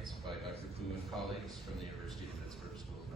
science by Dr. Fu and colleagues from the University of Pittsburgh School of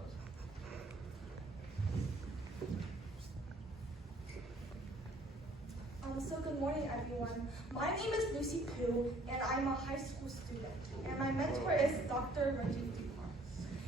Medicine. So good morning, everyone. My name is Lucy Poo, and I'm a high school student. And my mentor is Dr. Rajiv Dupar.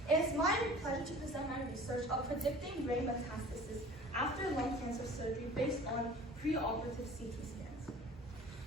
It's my pleasure to present my research of predicting brain metastasis after lung cancer surgery based on preoperative CT scans.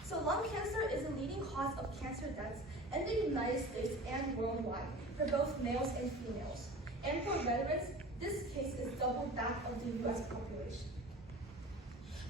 So lung cancer is the leading cause of cancer deaths in the United States and worldwide for both males and females. And for veterans, this case is double that of the US population.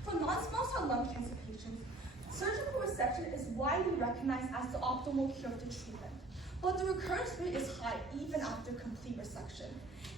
For non-small cell lung cancer patients, surgical resection is widely recognized as the optimal cure to treatment, but the recurrence rate is high even after complete resection.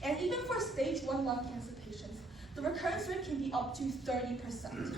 And even for stage 1 lung cancer patients, the recurrence rate can be up to 30%.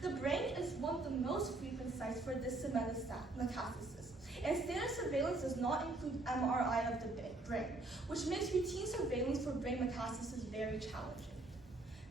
The brain is one of the most frequent sites for distant metastasis, and standard surveillance does not include MRI of the brain, which makes routine surveillance for brain metastasis very challenging.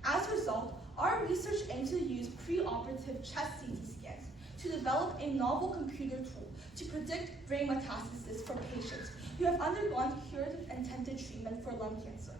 As a result, our research aims to use preoperative chest CT scans to develop a novel computer tool to predict brain metastasis for patients who have undergone curative intended treatment for lung cancer.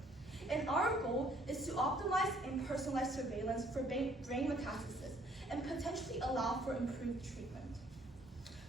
And our goal is to optimize and personalize surveillance for brain metastasis and potentially allow for improved treatment.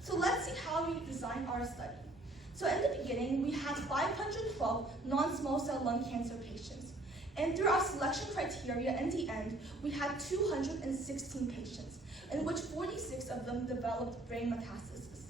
So let's see how we designed our study. So in the beginning, we had 512 non-small cell lung cancer patients. And through our selection criteria, in the end, we had 216 patients, in which 46 of them developed brain metastasis.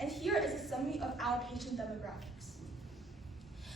And here is a summary of our patient demographics.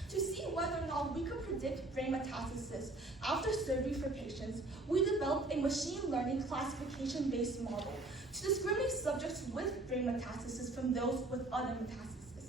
To see whether or not we could predict brain metastasis after surgery for patients, we developed a machine learning classification-based model to discriminate subjects with brain metastasis from those with other metastasis.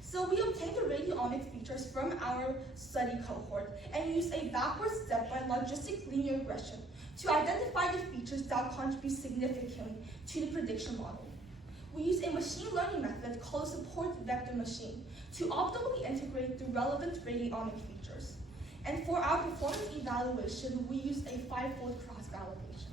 So we obtained the radiomic features from our study cohort and used a backward step by logistic linear regression to identify the features that contribute significantly to the prediction model. We used a machine learning method called a support vector machine to optimally integrate the relevant radiomic features. And for our performance evaluation, we used a 5-fold cross-validation.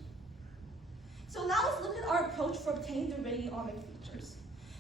So now let's look at our approach for obtaining the radiomic features.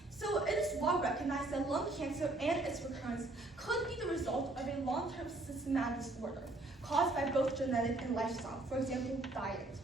So it is well recognized that lung cancer and its recurrence could be the result of a long-term systematic disorder caused by both genetic and lifestyle, for example, diet.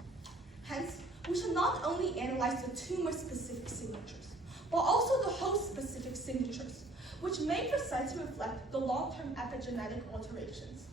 Hence, we should not only analyze the tumor-specific signatures, but also the host-specific signatures, which may precisely reflect the long-term epigenetic alterations.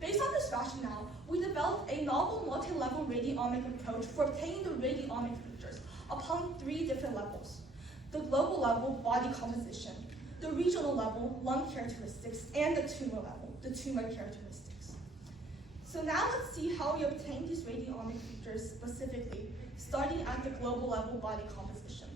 Based on this rationale, we developed a novel multi-level radiomic approach for obtaining the radiomic features upon 3 different levels: the global level, body composition; the regional level, lung characteristics; and the tumor level, the tumor characteristics. So now let's see how we obtain these radiomic features specifically, starting at the global level, body composition.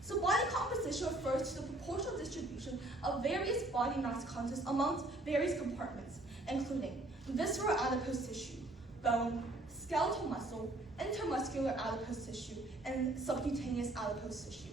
So body composition refers to the proportional distribution of various body mass contents amongst various compartments, including visceral adipose tissue, bone, skeletal muscle, intermuscular adipose tissue, and subcutaneous adipose tissue.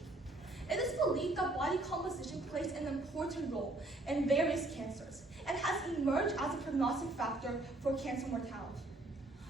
It is believed that body composition plays an important role in various cancers and has emerged as a prognostic factor for cancer mortality.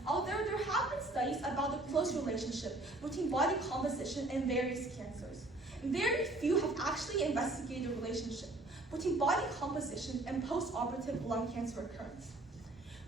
Although there have been studies about the close relationship between body composition and various cancers, very few have actually investigated the relationship between body composition and post-operative lung cancer recurrence.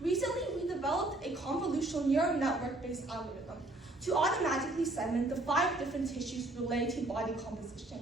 Recently, we developed a convolutional neural network-based algorithm to automatically segment the 5 different tissues related to body composition.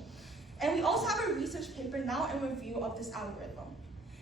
And we also have a research paper now in review of this algorithm.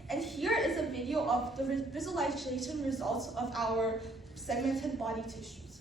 And here is a video of the visualization results of our segmented body tissues.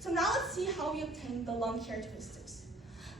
So now let's see how we obtain the lung characteristics.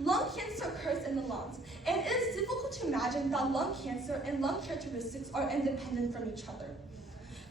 Lung cancer occurs in the lungs, and it is difficult to imagine that lung cancer and lung characteristics are independent from each other.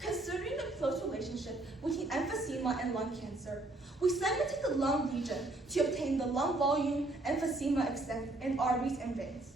Considering the close relationship between emphysema and lung cancer, we segmented the lung region to obtain the lung volume, emphysema extent, and arteries and veins.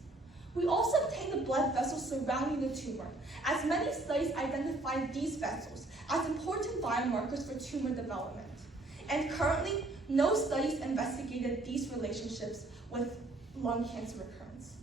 We also obtained the blood vessels surrounding the tumor, as many studies identified these vessels as important biomarkers for tumor development. And currently, no studies investigated these relationships with lung cancer recurrence.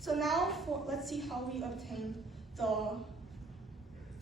So now let's see how we obtained the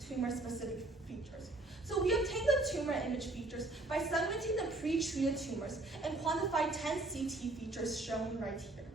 tumor-specific features. So we obtained the tumor image features by segmenting the pre-treated tumors and quantified 10 CT features shown right here.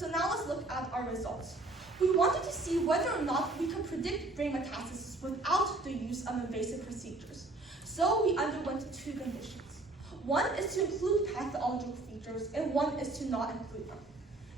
So now let's look at our results. We wanted to see whether or not we could predict brain metastasis without the use of invasive procedures. So we underwent two conditions. One is to include pathological features, and one is to not include them.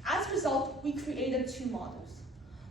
As a result, we created two models.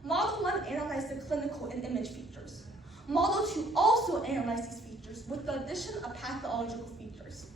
Model 1 analyzed the clinical and image features. Model 2 also analyzed these features with the addition of pathological features.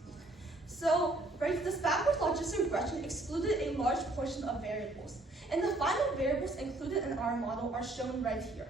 So, this backward logistic regression excluded a large portion of variables, and the final variables included in our model are shown right here.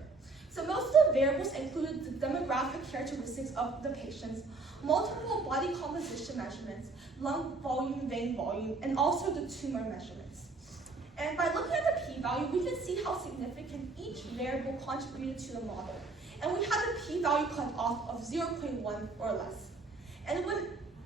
So most of the variables included the demographic characteristics of the patients, multiple body composition measurements, lung volume, vein volume, and also the tumor measurements. And by looking at the p-value, we can see how significant each variable contributed to the model. And we had a p-value cutoff of 0.1 or less. And when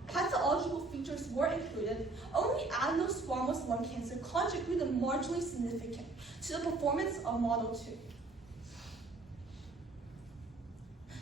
pathological features were included, only adenosquamous lung cancer contributed marginally significant to the performance of Model 2.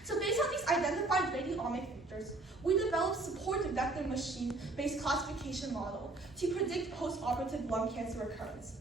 So based on these identified radiomic features, we developed supportive vector machine-based classification model to predict post-operative lung cancer recurrence.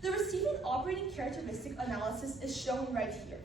The receiving operating characteristic analysis is shown right here.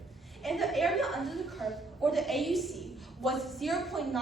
And the area under the curve, or the AUC, was 0.909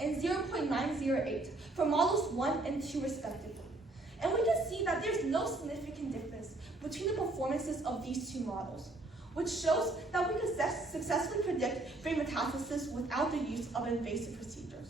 and 0.908 for models 1 and 2 respectively. And we can see that there's no significant difference between the performances of these two models, which shows that we can successfully predict brain metastasis without the use of invasive procedures.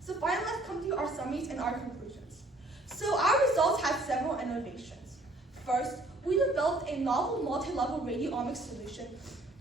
So finally, let's come to our summaries and our conclusions. So our results had several innovations. First, we developed a novel multi-level radiomic solution.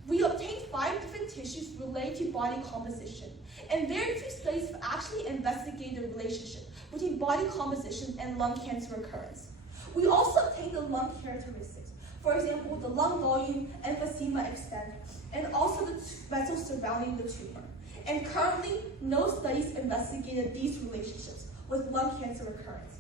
We obtained 5 different tissues related to body composition, and very few studies have actually investigated the relationship between body composition and lung cancer recurrence. We also obtained the lung characteristics, for example, the lung volume, emphysema extent, and also the vessels surrounding the tumor. And currently, no studies investigated these relationships with lung cancer recurrence.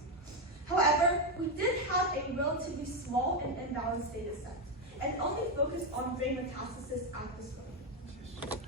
However, we did have a relatively small and imbalanced data set, and only focused on brain metastasis at this point.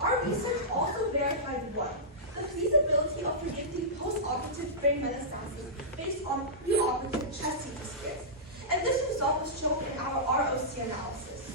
Our research also verified one, the feasibility of predicting post-operative brain metastasis based on preoperative chest CT scans, and this result was shown in our ROC analysis.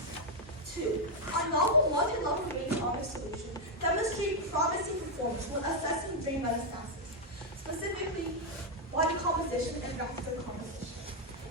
2, our novel multi-level radiomic solution demonstrated promising performance when assessing brain metastasis, specifically body composition and vascular composition.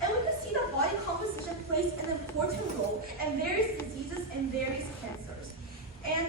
And we can see that body composition plays an important role in various diseases and various cancers, and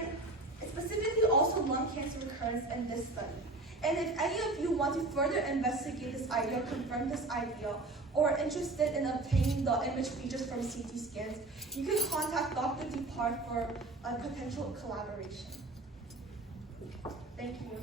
specifically also lung cancer recurrence in this study. And if any of you want to further investigate this idea, confirm this idea, or interested in obtaining the image features from CT scans, you can contact Dr. Dupart for a potential collaboration. Thank you.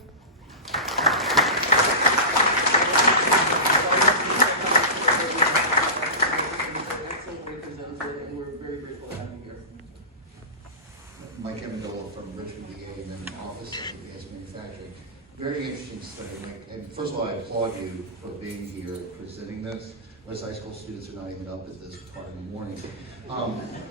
Very interesting study, Nick. And first of all, I applaud you for being here and presenting this. Most high school students are not even up at this part in the morning.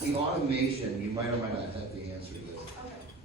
The automation, you might or might not have the answer to this.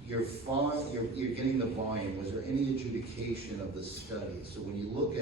You're getting the volume. Was there any adjudication of the study? So when you look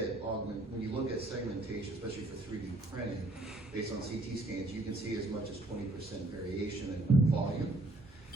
at segmentation, especially for 3D printing, based on CT scans, you can see as much as 20% variation in volume.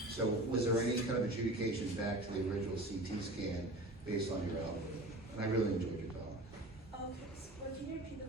So was there any kind of adjudication back to the original CT scan based on your algorithm? And I really enjoyed your talk. Okay, so can you repeat the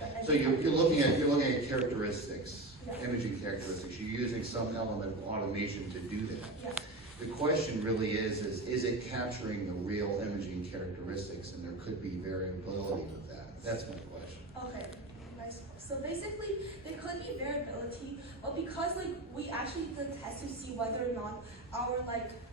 question? So you're looking at characteristics, Yeah. imaging characteristics. You're using some element of automation to do that. Yeah. The question really is it capturing the real imaging characteristics, and there could be variability with that? That's my question. Okay, nice. So basically, there could be variability, but because we actually did a test to see whether or not our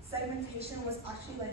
segmentation was actually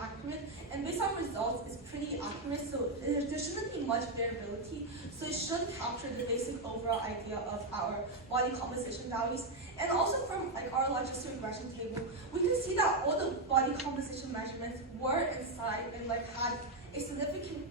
accurate, and based on results, it's pretty accurate. So there shouldn't be much variability. So it should capture the basic overall idea of our body composition values. And also from our logistic regression table, we can see that all the body composition measurements were inside and had a significant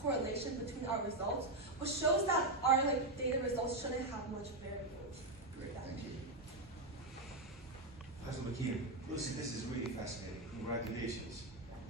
correlation between our results, which shows that our data results shouldn't have much variability. Great, thank you. Professor McKeon, listen, this is really fascinating. Congratulations.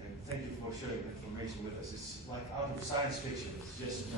And thank you for for sharing the information with us. It's like out of science fiction. It's just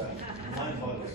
mind-boggling.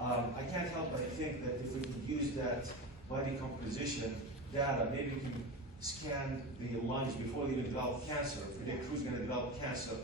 I can't help but think that if we could use that body composition data, maybe we can scan the lungs before they even develop cancer, predict who's going to develop cancer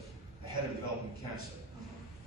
ahead of developing cancer.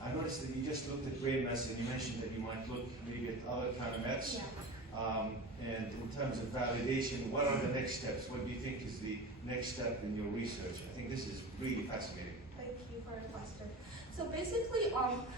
I noticed that you just looked at brain mets, and you mentioned that you might look maybe at other kind of mets. Yeah. And in terms of validation, what are the next steps? What do you think is the next step in your research? I think this is really fascinating. Thank you for the question. So basically,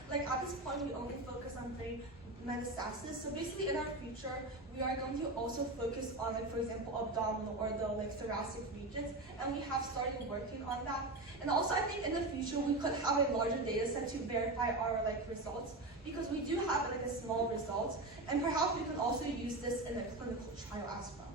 like at this point, we only focus on brain metastasis. So basically, in our future, we are going to also focus on, like, for example, abdominal or the like thoracic regions, and we have started working on that. And also, I think in the future, we could have a larger data set to verify our like results, because we do have like a small results, and perhaps we can also use this in a clinical trial as well.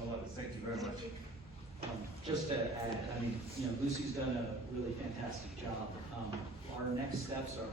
I love it. Thank you very much. Just to add, I mean, Lucy's done a really fantastic job. Our next steps are,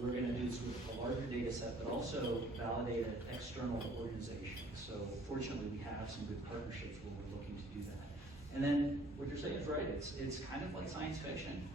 we're going to do this with a larger data set, but also validate an external organization. So fortunately, we have some good partnerships where we're looking to do that. And then what you're saying is right. It's kind of like science fiction.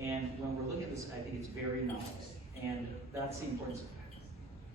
And when we're looking at this, I think it's very novel. And that's the importance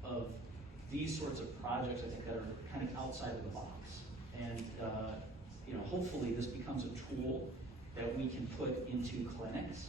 of these sorts of projects, I think, that are kind of outside of the box. And hopefully this becomes a tool that we can put into clinics,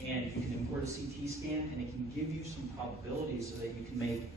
and you can import a CT scan, and it can give you some probabilities so that you can make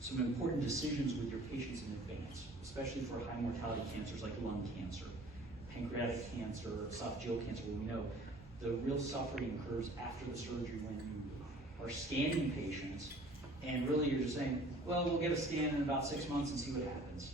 some important decisions with your patients in advance, especially for high mortality cancers like lung cancer, pancreatic cancer, esophageal cancer, where we know the real suffering occurs after the surgery when you are scanning patients, and really you're just saying, well, we'll get a scan in about 6 months and see what happens.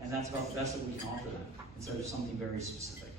And that's about the best that we can offer them, instead of something very specific.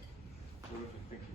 Terrific. Thank you.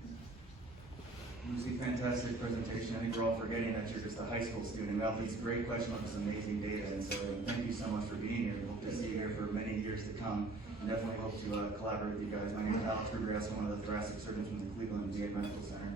Lucy, fantastic presentation. I think we're all forgetting that you're just a high school student. Well, these great questions on this amazing data, and so thank you so much for being here. We hope to see you here for many years to come. And definitely hope to collaborate with you guys. My name is Alex Ruberas. I'm one of the thoracic surgeons from the Cleveland VA Medical Center.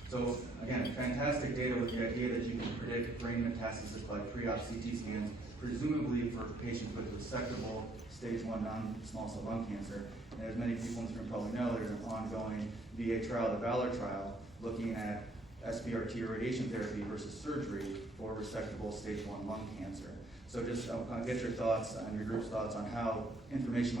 So again, fantastic data with the idea that you can predict brain metastasis by pre-op CT scans, presumably for patients with resectable stage 1 non-small cell lung cancer. And as many people in this room probably know, there's an ongoing VA trial, the VALOR trial, looking at SBRT or radiation therapy versus surgery for resectable stage 1 lung cancer. So just I'll get your thoughts and your group's thoughts on how information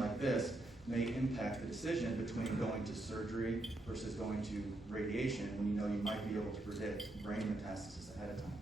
like this may impact the decision between going to surgery versus going to radiation when you know you might be able to predict brain metastasis ahead of time.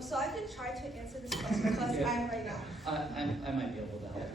So I could try to answer this question because I'm right now. I might be able to help.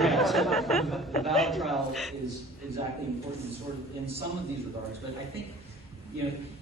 Yeah, so the VALOR trial is exactly important sort of in some of these regards, but I think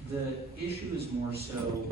the issue is more so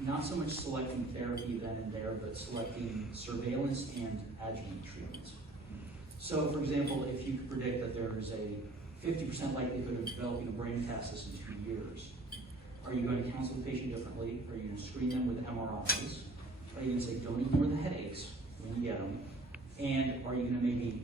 not so much selecting therapy then and there, but selecting surveillance and adjuvant treatments. So, for example, if you could predict that there is a 50% likelihood of developing a brain metastasis in 2 years, are you going to counsel the patient differently? Are you going to screen them with MRIs? Are you going to say, don't ignore the headaches when you get them? And are you going to maybe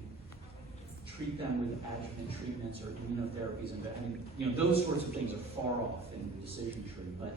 treat them with adjuvant treatments or immunotherapies? And those sorts of things are far off in the decision tree, but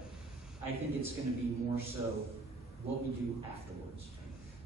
I think it's going to be more so what we do afterwards.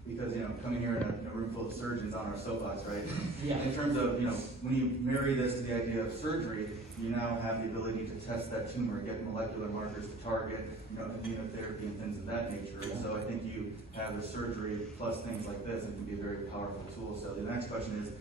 Because, coming here in a room full of surgeons on our soapbox, right? Yeah. In terms of, when you marry this to the idea of surgery, you now have the ability to test that tumor, get molecular markers to target, immunotherapy and things of that nature. And so I think you have the surgery plus things like this, and it can be a very powerful tool. So the next question is,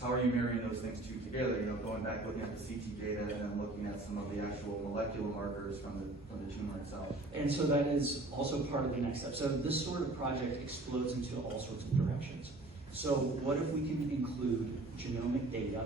how are you marrying those things two together? Going back, looking at the CT data, and then looking at some of the actual molecular markers from the tumor itself. And so that is also part of the next step. So this sort of project explodes into all sorts of directions. So what if we can include genomic data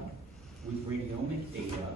with radiomic data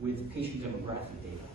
with patient demographic data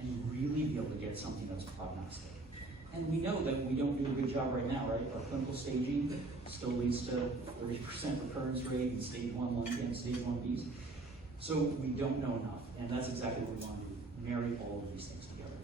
and really be able to get something that's prognostic? And we know that we don't do a good job right now, right? Our clinical staging still leads to 30% recurrence rate in stage 1 lung cancer, stage 1Bs. So we don't know enough, and that's exactly what we want to do, marry all of these things together.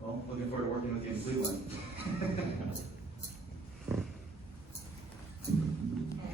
Well, looking forward to working with you in Cleveland.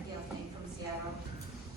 Gail from Seattle.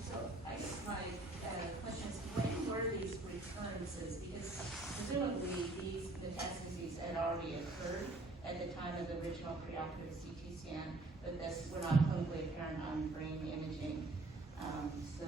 So I guess my question is, when were these recurrences? Because presumably these metastases had already occurred at the time of the original preoperative CT scan, but this were not clinically apparent on brain imaging. So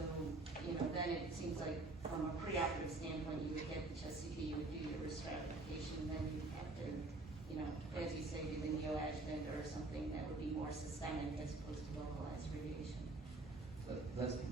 then it seems like from a preoperative standpoint, you would get the Chesapeake, you would do your risk stratification, and then you'd have to, you know, as you say, do the neoadjuvant or something that would be more systemic as opposed to localized radiation.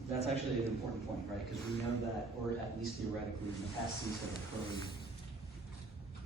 That's actually an important point, right? Because we know that, or at least theoretically, metastases have occurred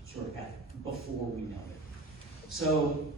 sort of before we know it. So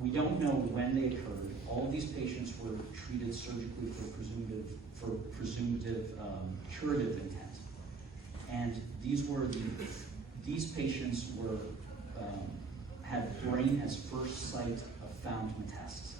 we don't know when they occurred. All of these patients were treated surgically for presumptive curative intent, and these patients were had brain as first site of found metastasis.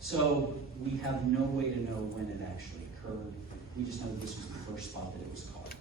So we have no way to know when it actually occurred. We just know that this was the first spot that it was caught.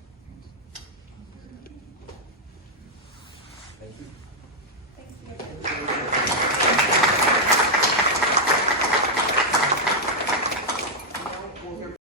Thank you.